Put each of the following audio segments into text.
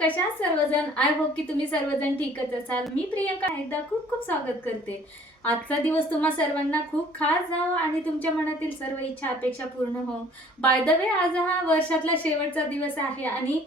कशा आहात सर्वजण? आय होप की तुम्ही सर्वजण ठीकच असाल. मी प्रियंका एकदा खूप खूप स्वागत करते. आजचा दिवस तुम्हा सर्वांना खूप खास जावो आणि तुमच्या मनातील सर्व इच्छा अपेक्षा पूर्ण हो. बाय द वे, आज हा वर्षातला शेवटचा दिवस आहे आणि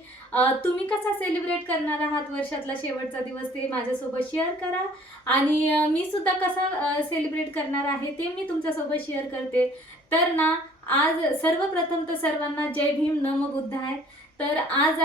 तुम्ही कसा सेलिब्रेट करणार आहात वर्षातला शेवटचा दिवस ते माझ्यासोबत शेअर करा. आणि मी सुद्धा कसा सेलिब्रेट करणार आहे ते मी तुमच्यासोबत शेअर करते. तर ना, आज सर्वप्रथम तर सर्वांना जय भीम नमो बुद्धाय. तर आज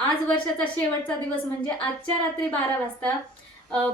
आज वर्षाचा शेवटचा दिवस म्हणजे आजच्या रात्री 12 वाजता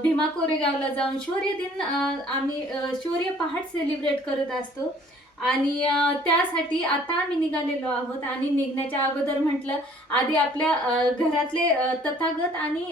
भीमा कोरेगावला जाऊन शौर्य दिन आम्ही शौर्य पहाट सेलिब्रेट करत असतो. आणि त्यासाठी आता आम्ही निघालेलो आहोत. आणि निघण्याच्या अगोदर म्हटलं आधी आपल्या घरातले तथागत आणि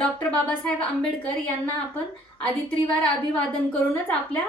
डॉक्टर बाबासाहेब आंबेडकर यांना आपण आधी त्रिवार अभिवादन करूनच आपल्या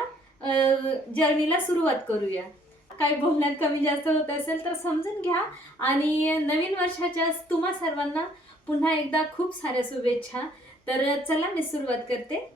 जर्नीला सुरुवात करूया. काही बोलण्यात कमी जास्त होत असेल तर समजून घ्या. आणि नवीन वर्षाच्या तुम्हा सर्वांना पुन्हा एकदा खूप साऱ्या शुभेच्छा. तर चला मी सुरुवात करते.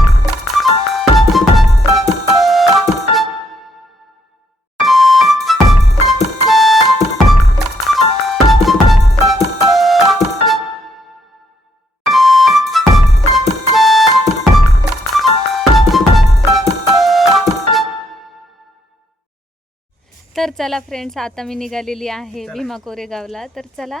तर चला फ्रेंड्स, आता मी निघालेली आहे भीमा कोरेगावला. तर चला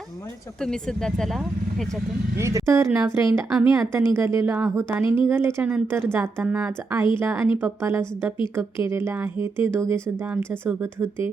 तुम्ही सुद्धा चला ह्याच्यातून. तर ना फ्रेंड, आम्ही आता निघालेलो आहोत आणि निघाल्याच्या नंतर जातानाच आईला आणि पप्पाला सुद्धा पिकअप केलेलं आहे. ते दोघे सुद्धा आमच्यासोबत होते.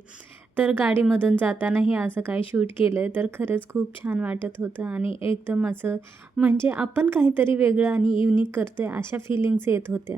तर गाडीमधून जातानाही असं काय शूट केलं तर खरंच खूप छान वाटत होतं आणि एकदम असं म्हणजे आपण काहीतरी वेगळं आणि युनिक करतोय अशा फिलिंग्स येत होत्या.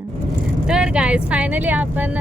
तर गाईज, फायनली आपण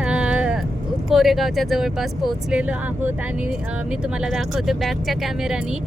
कोरेगावच्या जवळपास पोहोचलेलो आहोत. आणि मी तुम्हाला दाखवते बॅकच्या कॅमेरानी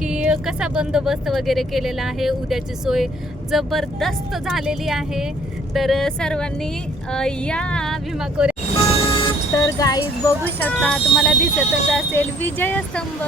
की कसा बंदोबस्त वगैरे केलेला आहे. उद्याची सोय जबरदस्त झालेली आहे. तर सर्वांनी या भीमा कोरे. तर गाईज बघू शकता, तुम्हाला दिसतच असेल विजय स्तंभ.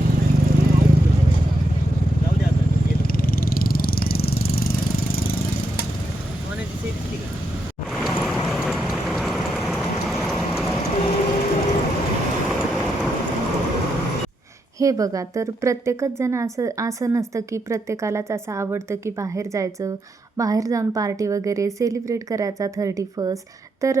हे बघा, तर प्रत्येकच जण असं नसतं की प्रत्येकालाच असं आवडतं की बाहेर जायचं, बाहेर जाऊन पार्टी वगैरे सेलिब्रेट करायचा 31st. तर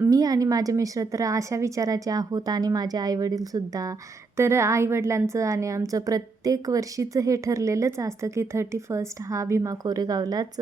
मी आणि माझे मिस्टर तर अशा विचाराचे आहोत आणि माझे आईवडीलसुद्धा. तर आईवडिलांचं आणि आमचं प्रत्येक वर्षीचं हे ठरलेलंच असतं की 31st हा भीमा कोरेगावलाच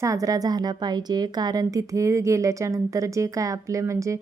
साजरा झाला पाहिजे. कारण तिथे गेल्याच्यानंतर जे काय आपले म्हणजे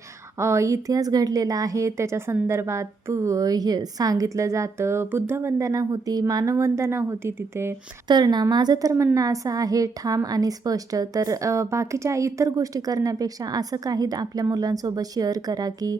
इतिहास घडलेला आहे त्याच्या संदर्भात हे सांगितलं जातं. बुद्धवंदना होती, मानववंदना होती तिथे. तर ना, माझं तर म्हणणं असं आहे ठाम आणि स्पष्ट, तर बाकीच्या इतर गोष्टी करण्यापेक्षा असं काही आपल्या मुलांसोबत शेअर करा की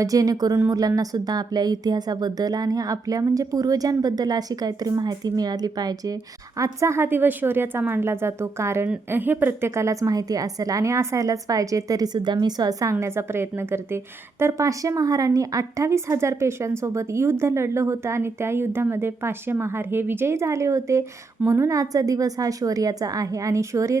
जेणेकरून मुलांनासुद्धा आपल्या इतिहासाबद्दल आणि आपल्या म्हणजे पूर्वजांबद्दल अशी काहीतरी माहिती मिळाली पाहिजे. आजचा हा दिवस शौर्याचा मानला जातो कारण हे प्रत्येकालाच माहिती असेल आणि असायलाच पाहिजे. तरीसुद्धा मी सांगण्याचा प्रयत्न करते. तर 500 महारांनी 28,000 पेशव्यांसोबत युद्ध लढलं होतं आणि त्या युद्धामध्ये 500 महार हे विजयी झाले होते. म्हणून आजचा दिवस हा शौर्याचा आहे आणि शौर्य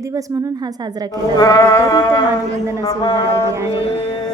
दिवस म्हणून हा साजरा केला जातो. तर इथे मानवंदना सुरू झालेली आहे.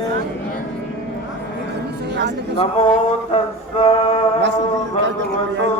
नमो तस्सा भगवतो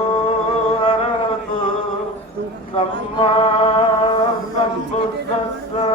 अरहतो सम्मा सम्बुद्धस्सा.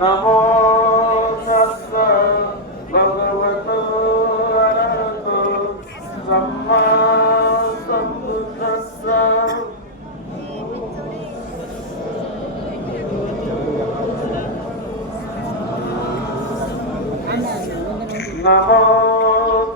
नमो तस्सा भगवतो अरहतो सम्मा सम्बुद्धस्सा. नमो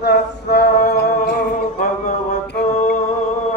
तस्सा भगवतो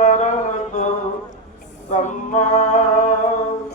अरहतो सम्मा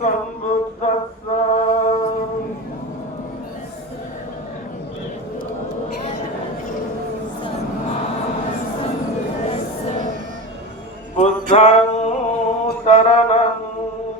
सम्बुद्धस्सा. बुद्धं शरणं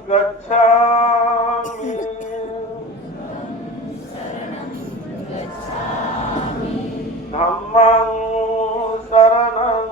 गच्छामि. धम्मं शरणं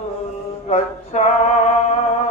गच्छामि.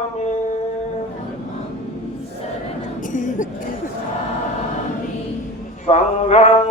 संघं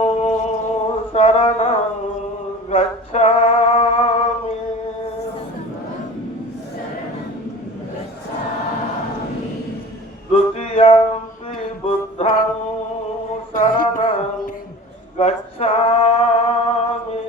शरणं गच्छामि द्वितीयंपि बुद्धं शरणं गच्छामि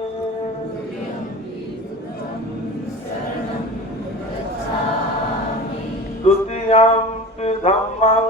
द्वितीयंपि धम्मं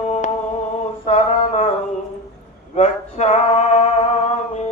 शरणं गच्छामि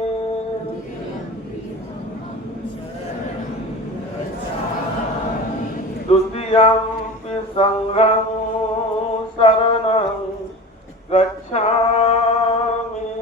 द्वितीयंपि संघं शरणं गच्छामि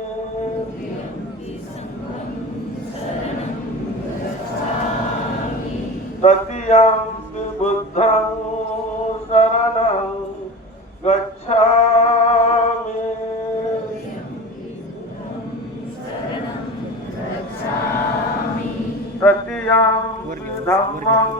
तृतीयंपि बुद्धं शरणं गच्छामि तृतीयंपि धम्मं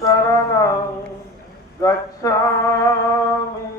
शरणं गच्छामि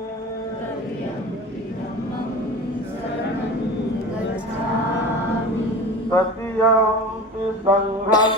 तृतीयंपि संघं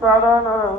शरणं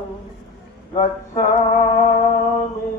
गच्छामि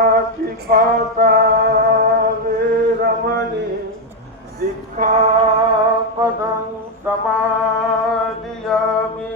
पादातिपाता वेरमणि सिक्खापदं समादियामि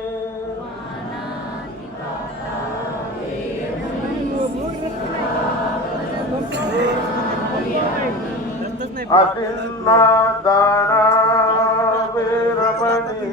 अतिन्नादाना वेरमणि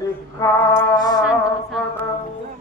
सिक्खापदं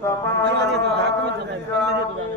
समादियामि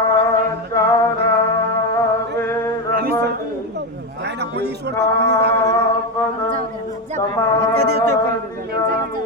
मिथ्याचारा वेरमणि सिक्खापदं समादियामि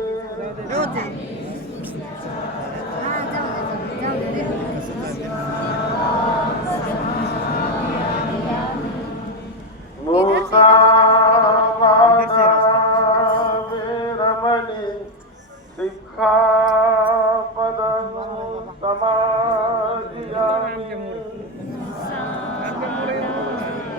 मुसावादा वेरमणि सिक्खापदं समादियामि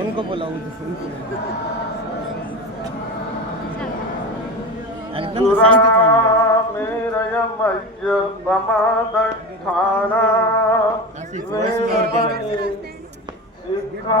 उनको बुलाओ एकदम शांत मेरयमय्यपमादठाना वेरमणि सिक्खापदं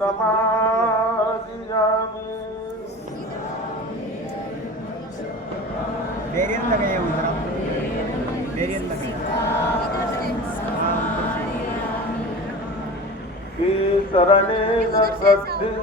समादियामि बेरियन लगाया उधर बेरियन लगाया शरणेन सिद्धिं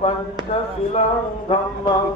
पंचशीलं धम्मं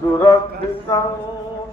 सुरक्षितं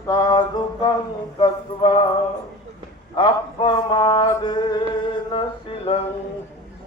साधुकं तत्वा अपमादेन शीलं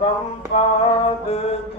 सम्पादित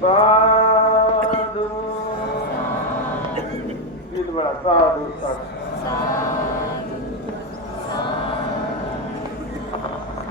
साधु साधु साधु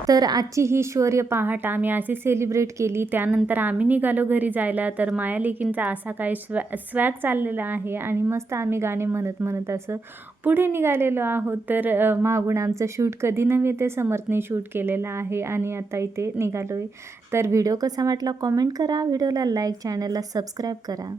तर आजची ही शौर्य पहाट आम्ही अशी सेलिब्रेट केली. त्यानंतर आम्ही निघालो घरी जायला. तर माया लेकींचा असा काही स्वॅग चाललेला आहे आणि मस्त आम्ही गाणे म्हणत असं पुढे निघालेलो आहोत. तर मागून आमचं शूट कधी नव्हे ते समर्थने शूट केलेलं आहे आणि आता इथे निघालो आहे. तर व्हिडिओ कसा वाटला कॉमेंट करा, व्हिडिओला लाईक, चॅनलला सबस्क्राईब करा.